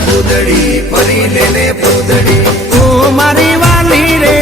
પૂદડી પરી લેને પૂદડી ઓ મારી વાલી રે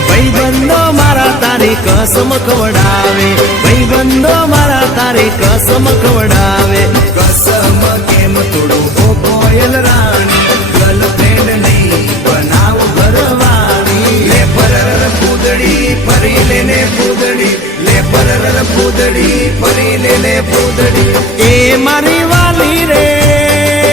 ભાઈબંધો મારા તારી કસમ ખવડાવે ભાઈબંધો મારા તારી કસમ ખવડાવે કસમ કેમ તોડું ઓ કોયલ રાણી ગર્લફ્રેન્ડ નહીં બનાવ ઘરવાળી લે પરર પૂદડી પરી લેને પૂદડી લે પરર પૂદડી પરી લેને પૂદડી એ મારી વાલી રે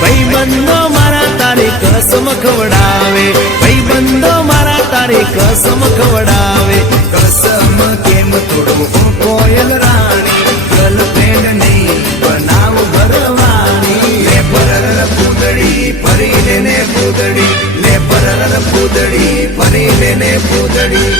ભાઈબંધો મારા તારી કસમ ખવડાવે ભાઈબંધો મારા તારી કસમ ખવડાવે કસમ કેમ તોડું ઓ કોયલ રાણી ગર્લફ્રેન્ડ નહીં બનાવ ઘરવાળી લે પરર પૂદડી પરી લેને પૂદડી લે પરર પૂદડી પરી લેને પૂદડી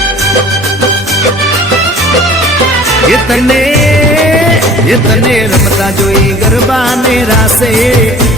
એ તને રમતા જોઈ ગરબાને રાસે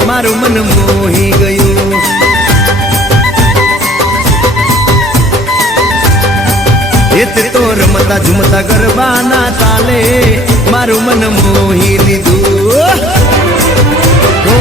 મારું મન મોહી ગયું એ તો રમતા ઝુમતા ગરબાના તાલે મારું મન મોહી લીધું તો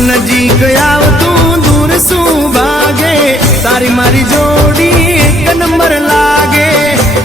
નજીક આવતું દૂર શું ભાગે તારી મારી જોડી એક નંબર લાગે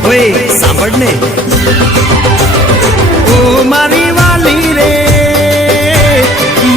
ઓય સાંભળ ને ઓ મારી વાલી રે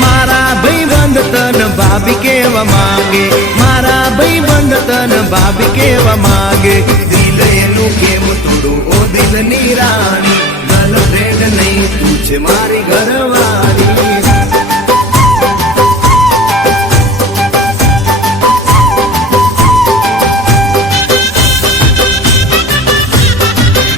મારા ભાઈબંધ તન ભાભી કેવા માંગે મારા ભાઈબંધ તન ભાભી કેવા માંગે દિલ એનું કેમ તોડું ઓ દિલની રાણી ગર્લફ્રેન્ડ નહીં તું છે મારી ઘરવાળી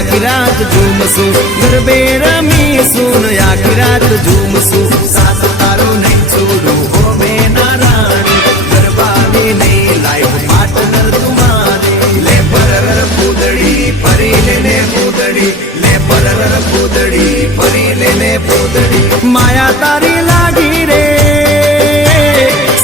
આખી રાત ઝૂમશું ગરબે રમી સુન આખી રાત ઝૂમશું સાથ તારો નહીં છોડું હો મેના રાણી ગરબાની નહીં લાઈફ પાર્ટનર તુમારી લે પરર પૂદડી પરી લેને પૂદડી લે પરર પૂદડી પરી લેને પૂદડી માયા તારી લાગી રે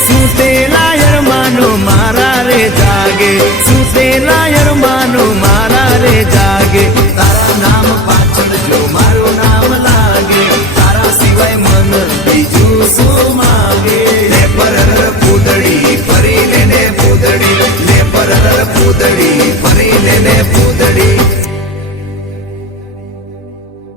સુતેલા યરમાનો મારા રે જાગે સુતેલા યરમાનો મારા રે જાગે તારા નામ પાછળ જો મારું નામ લાગે તારા સિવાય મન બીજું શું માગે લે પરર પૂદડી પરી લેને પૂદડી લે પરર પૂદડી